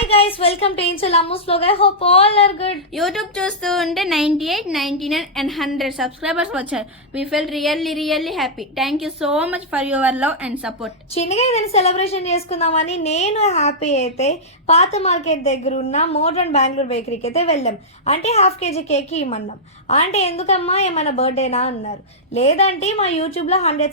Hi guys, welcome to ఇన్సల్ Ammu's vlog. I hope all are good. YouTube చూస్తూ ఉంటే 98, 99 and 100 subscribers వచ్చారు. We feel really happy. Thank you so much for your love and support. చిన్నగా ఏదైనా celebration చేసుకుందామని నేను happy అయితే పాత మార్కెట్ దగ్గర ఉన్న మోడ్రన్ బెంగళూరు బేకరీకి అయితే వెళ్ళాం. అంటే ½ kg కేక్ ఇమ్మన్నాం. అంటే ఎందుకమ్మా ఏమైనా బర్త్డేనా అన్నారు. లేదంటే మా యూట్యూబ్లో 100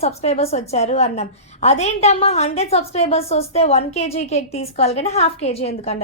సబ్స్క్రైబర్స్ వచ్చారు అన్నాం. అదేంటమ్మా 100 సబ్స్క్రైబర్స్ వస్తే 1 kg కేక్ తీసుకోవాలి కానీ ½ kg ఎందుకు అన్నారు.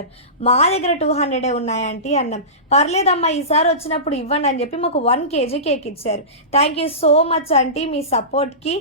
మా దగ్గర 200 ఉన్నాయంటీ అన్నాం. పర్లేదమ్మా ఈసారి వచ్చినప్పుడు ఇవ్వండి అని చెప్పి మాకు 1 kg కేక్ ఇచ్చారు. Thank you so much aunty మీ సపోర్ట్కి.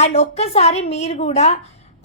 అండ్ ఒక్కసారి మీరు కూడా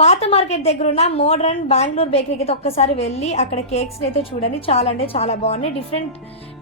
పాత మార్కెట్ దగ్గర ఉన్న మోడ్రన్ బెంగళూరు బేకరీకి అయితే ఒక్కసారి వెళ్ళి అక్కడ కేక్స్ని అయితే చూడండి. చాలా అంటే చాలా బాగున్నాయి. డిఫరెంట్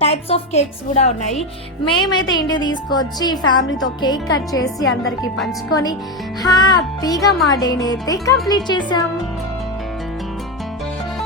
టైప్స్ ఆఫ్ కేక్స్ కూడా ఉన్నాయి. మేమైతే ఇంటికి తీసుకొచ్చి ఫ్యామిలీతో కేక్ కట్ చేసి అందరికీ పంచుకొని హ్యాపీగా మా డేని అయితే కంప్లీట్ చేసాం.